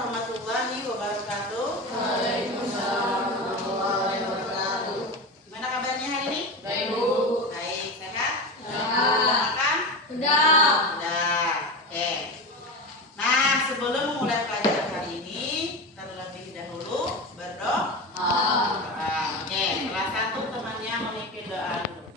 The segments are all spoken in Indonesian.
warahmatullahi wabarakatuh. Waalaikumsalam warahmatullahi wabarakatuh. Gimana kabarnya hari ini? Baik, Bu. Baik, sehat? Sehat. Udah makan? Sudah. Udah. Oke. Nah, sebelum memulai pelajaran hari ini, terlebih dahulu berdoa. Oke, kelas 1 temannya memimpin doa dulu.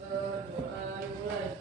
Berdoa mulai.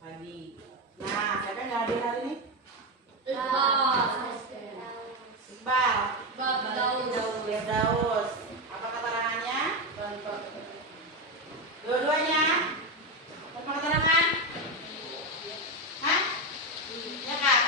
Pagi. Nah, siapa yang hadir hari ini? Iqbal. Firdaus. Apa keterangannya? Dua-duanya? Apa keterangan? Hah? Ya kan?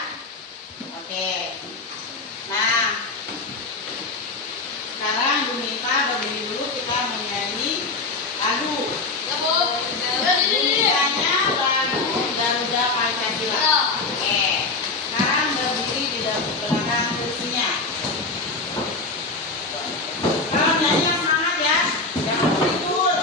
Oke. Nah, sekarang Bu Nita berdiri dulu, kita menyanyi lagu. Nyanyiannya lagu Garuda Pancasila. Oke. Sekarang berdiri di belakang kursinya. Kalau nyanyi semangat ya, jangan tidur.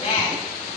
Oke,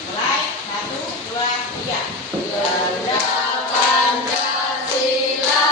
mulai 1, 2, 3. Garuda Pancasila,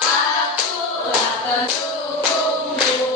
akulah pendukungmu.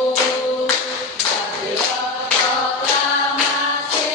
Garuda proklamasi,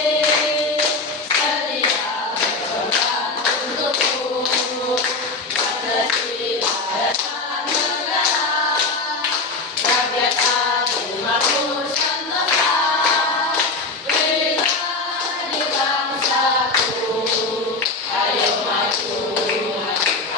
setia berkorban untukmu. Pancasila dasar negara, rakyat adil makmur sentosa. Berilah di bangsaku, ayo maju,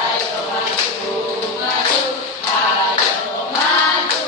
ayo maju, maju, ayo maju,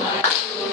maju.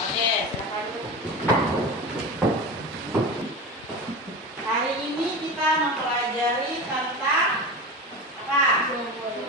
Oke, silakan. Hari ini kita mempelajari tentang apa?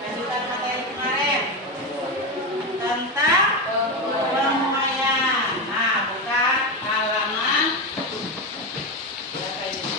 Lanjutan materi kemarin. Tentang pemuaian. Nah, bukan halaman berapa ini?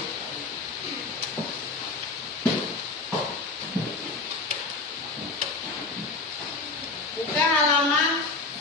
Buka halaman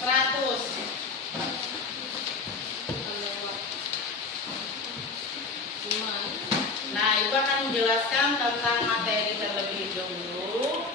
100. Nah, Ibu akan menjelaskan tentang materi terlebih dahulu.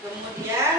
Kemudian,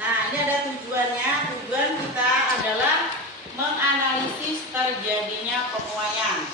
nah ini ada tujuannya. Tujuan kita adalah menganalisis terjadinya pemuaian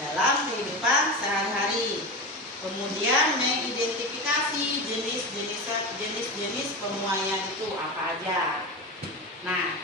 dalam kehidupan sehari-hari. Kemudian mengidentifikasi jenis-jenis pemuaian itu apa aja. Nah,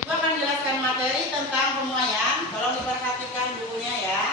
Ibu akan jelaskan materi tentang pemuaian. Tolong diperhatikan bukunya ya.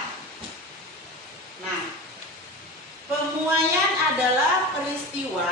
Nah, pemuaian adalah peristiwa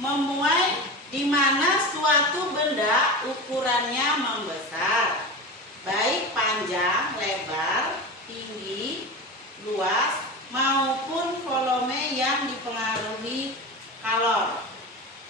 memuai di mana suatu benda ukurannya membesar, baik panjang, lebar, tinggi, luas, maupun volume yang dipengaruhi kalor.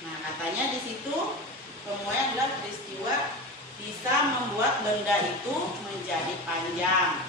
Nah, katanya di situ pemuaian adalah peristiwa bisa membuat benda itu menjadi panjang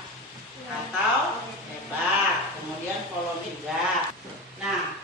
atau lebar, kemudian volume juga. Nah,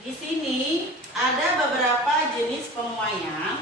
di sini ada beberapa jenis pemuaian.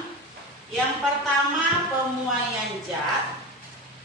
Yang pertama pemuaian zat,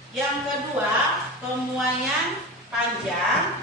yang kedua pemuaian panjang,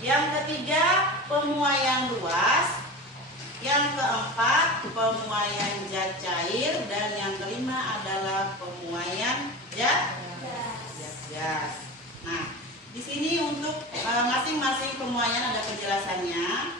yang ketiga pemuaian luas, yang keempat pemuaian zat cair, dan yang kelima adalah pemuaian zat gas. Nah, di sini untuk masing-masing pemuaian ada penjelasannya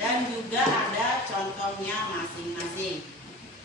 dan juga ada contohnya masing-masing.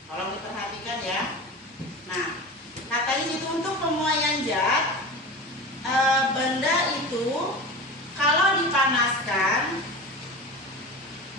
Tolong diperhatikan ya. Nah, katanya itu untuk pemuaian zat, benda itu kalau dipanaskan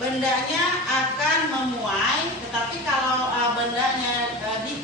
bendanya akan memuai, tetapi kalau bendanya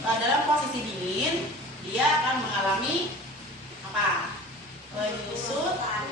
dalam posisi dingin dia akan mengalami apa? Penyusutan.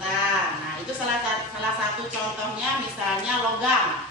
Nah, itu salah satu contohnya, misalnya logam.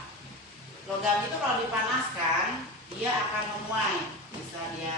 Logam itu kalau dipanaskan dia akan memuai. Bisa dia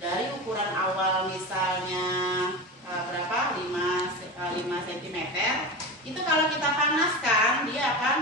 dari ukuran awal misalnya berapa? 5 cm. Itu kalau kita panaskan dia akan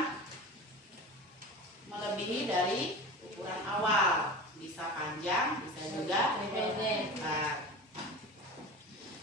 melebihi dari ukuran awal. Bisa panjang, bisa juga lebar.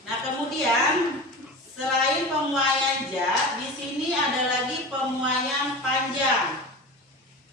Nah, kemudian selain pemuaian zat, di sini ada lagi pemuaian panjang.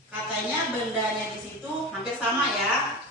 Katanya bendanya di situ hampir sama ya.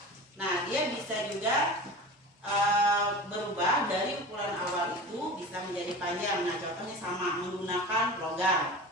Nah, dia bisa juga berubah dari ukuran awal itu bisa menjadi panjang. Nah, contohnya sama menggunakan logam.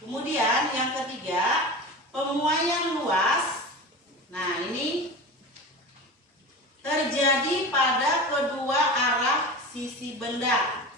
Kemudian yang ketiga, pemuaian luas. Nah, ini terjadi pada kedua arah sisi benda.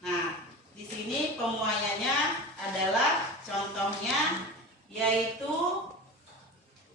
Nah, di sini pemuaiannya adalah contohnya yaitu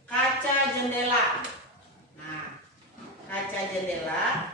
kaca jendela. Nah, kaca jendela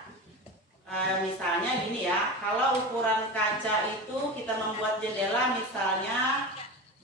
misalnya gini ya, kalau ukuran kaca itu kita membuat jendela misalnya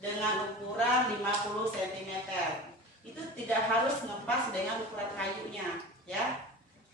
dengan ukuran 50 cm. Itu tidak harus ngepas dengan ukuran kayunya ya.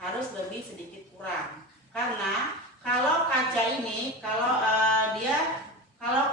Harus lebih sedikit kurang. Karena kalau kaca ini kalau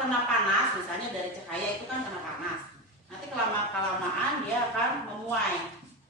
kena panas, misalnya dari cahaya itu kan kena panas, nanti kelamaan dia akan memuai,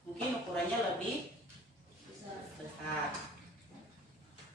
mungkin ukurannya lebih besar.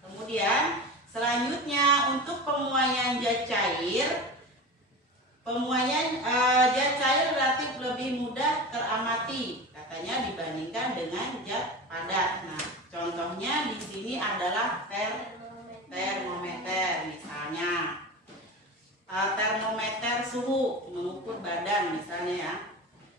Kemudian selanjutnya untuk pemuaian zat cair, pemuaian zat cair relatif lebih mudah teramati katanya dibandingkan dengan zat padat. Nah, contohnya di sini adalah termometer misalnya. Termometer suhu mengukur badan misalnya ya.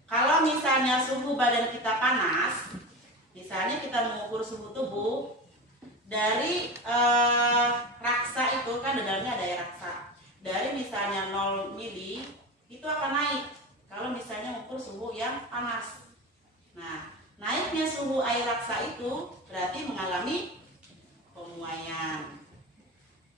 Kalau misalnya suhu badan kita panas, misalnya kita mengukur suhu tubuh dari raksa itu kan di dalamnya ada air raksa. Dari misalnya 0 mili itu akan naik kalau misalnya mengukur suhu yang panas. Nah, naiknya suhu air raksa itu berarti mengalami pemuaian,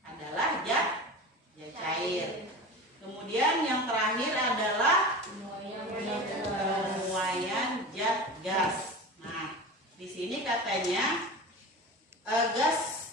adalah zat cair. Kemudian yang terakhir adalah pemuaian zat gas. Nah, di sini katanya gas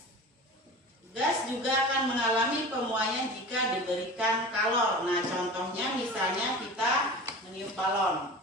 juga akan mengalami pemuaian jika diberikan kalor. Nah, contohnya misalnya kita meniup balon.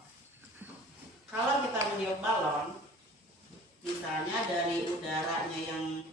Kalau kita meniup balon, misalnya dari udaranya yang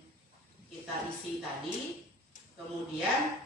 kita isi tadi, kemudian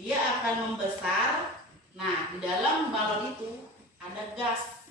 dia akan membesar. Nah, di dalam balon itu ada gas.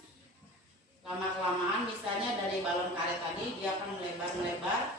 Lama-kelamaan misalnya dari balon karet tadi dia akan melebar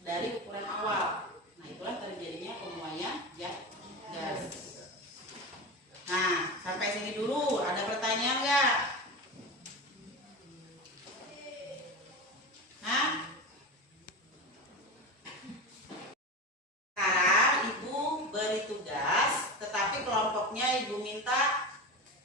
dari ukuran awal. Nah, itulah terjadinya pemuaian zat gas. Nah, sampai sini dulu. Ada pertanyaan nggak? Hah? Sekarang Ibu beri tugas, tetapi kelompoknya Ibu minta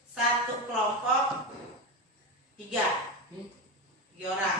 satu kelompok 3 orang.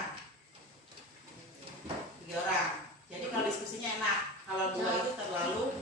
3 orang. Jadi kalau diskusinya enak. Kalau 2 itu terlalu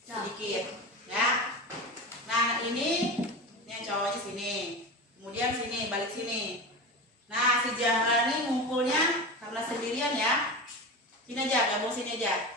sedikit, ya. Nah, ini yang cowoknya sini. Kemudian sini, balik sini. Nah, si Zahra ini ngumpulnya karena sendirian ya. Sini aja, gabung sini aja.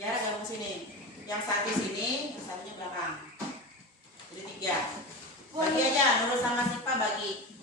Ya, gabung sini. Yang satu sini, yang satunya belakang. Jadi 3. Bagi aja, Nurul sama Sipa bagi.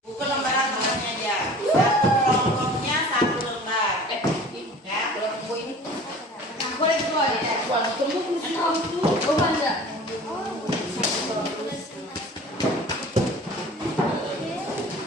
Buku lembaran tengahnya aja. Satu kelompoknya 1 lembar. Ya. Boleh keluar ya? Bukan enggak?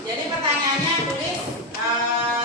Jadi pertanyaannya tulis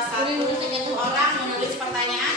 satu orang menulis pertanyaan.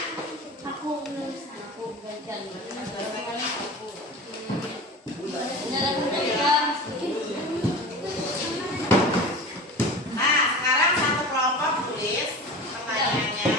Aku gantian. Nah, sekarang satu kelompok tulis pertanyaannya.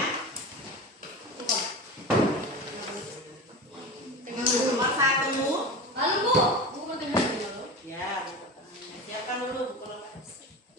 Nomor 1. Lalu Bu, buku pertanyaan dulu. Ya, buku pertanyaan. Siapkan dulu buku lembar.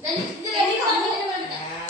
Dan ini kan ini mana? Ya.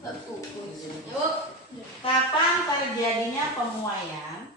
Yuk. Kapan terjadinya pemuaian?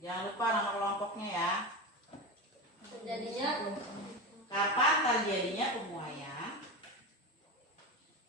Jangan lupa nama kelompoknya ya. Terjadinya Kapan terjadinya pemuaian?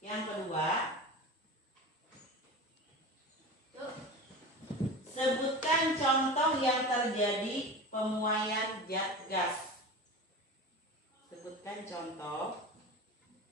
Yang kedua, yuk. sebutkan contoh yang terjadi pemuaian zat gas. Sebutkan contoh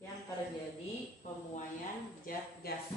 yang terjadi pemuaian zat gas.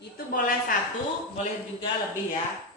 Itu boleh satu, boleh juga lebih ya.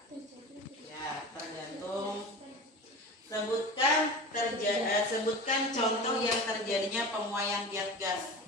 Ya, tergantung. Sebutkan contoh yang terjadinya pemuaian zat gas.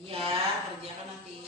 Ya, kerjakan nanti.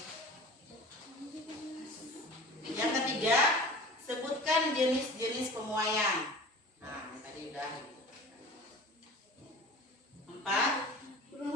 Yang ketiga, sebutkan jenis-jenis pemuaian. Nah, tadi udah. 4. Belum,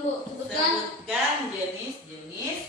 Bu. Sebutkan jenis-jenis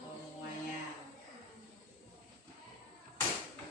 pemuaian.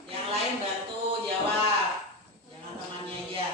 Yang lain bantu jawab, jangan temannya aja.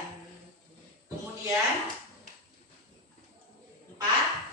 Kemudian 4.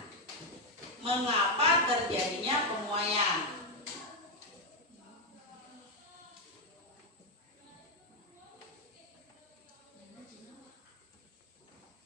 Mengapa terjadinya pemuaian?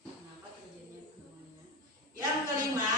Mengapa terjadinya pemuaian? Yang kelima,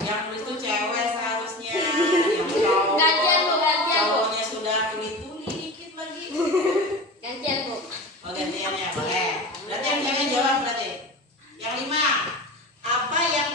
yang nulis itu cewek seharusnya. Yang cowok, Gantian, Bu, gantian, Bu. cowoknya sudah tuli-tuli dikit lagi. Gantian, Bu. Oh, gantian ya, boleh. Berarti yang cewek jawab berarti. Yang 5. Apa yang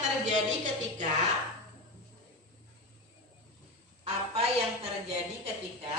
terjadi ketika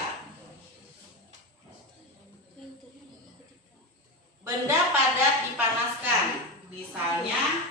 benda padat dipanaskan? Misalnya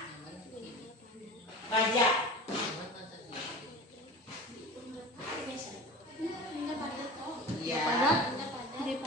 baja. Ya,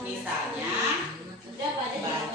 misalnya baja.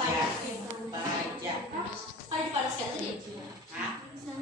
Hah?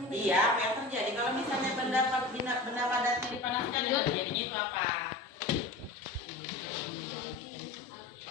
Iya, apa yang terjadi kalau misalnya benda padatnya dipanaskan, yang terjadinya itu apa?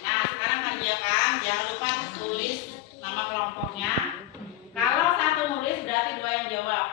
Nah, sekarang kerjakan. Jangan lupa tulis nama kelompoknya. Kalau satu nulis berarti 2 yang jawab.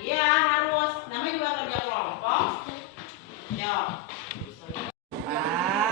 Iya, harus. Namanya juga kerja kelompok. Yuk.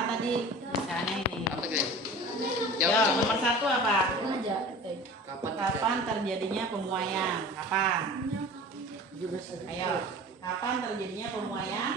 Tadi misalnya ini. Apa guys? Yo, nomor 1 apa? Kapan? Kapan terjadinya pemuaian? Kapan? Ayo. Kapan terjadinya pemuaian?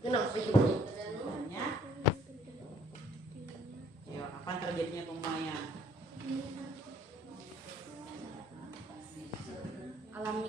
Misalnya. Ayo, kapan terjadinya pemuaian? Alami.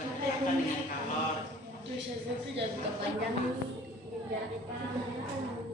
Berkaitan dengan kalor.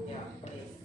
Ya, please.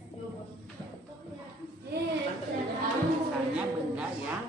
Misalnya benda yang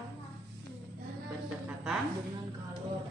berdekatan dengan kalor.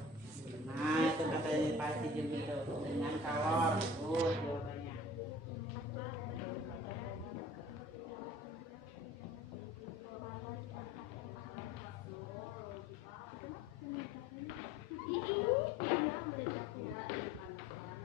Nah, itu katanya pasti itu dengan kalor. Jawabannya.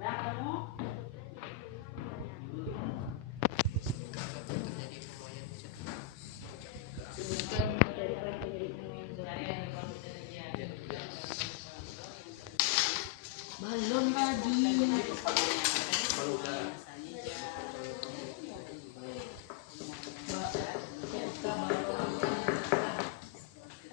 Udah ketemu? Balon tadi.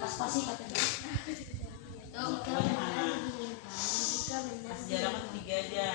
Pas-pasi katanya. Sejarah kan 3 aja.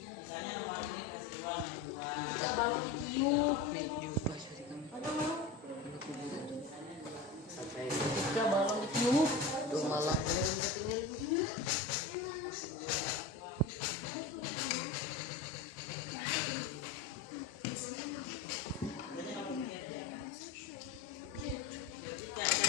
Misalnya nomor ini kasih uang 2. Balon tiup. Balon tiup. Malam. Jadi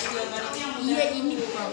jawaban itu yang Iya ini bukan.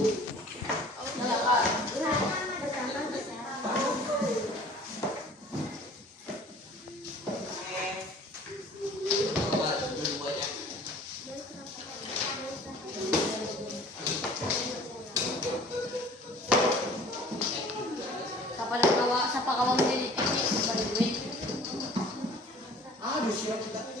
siap kita.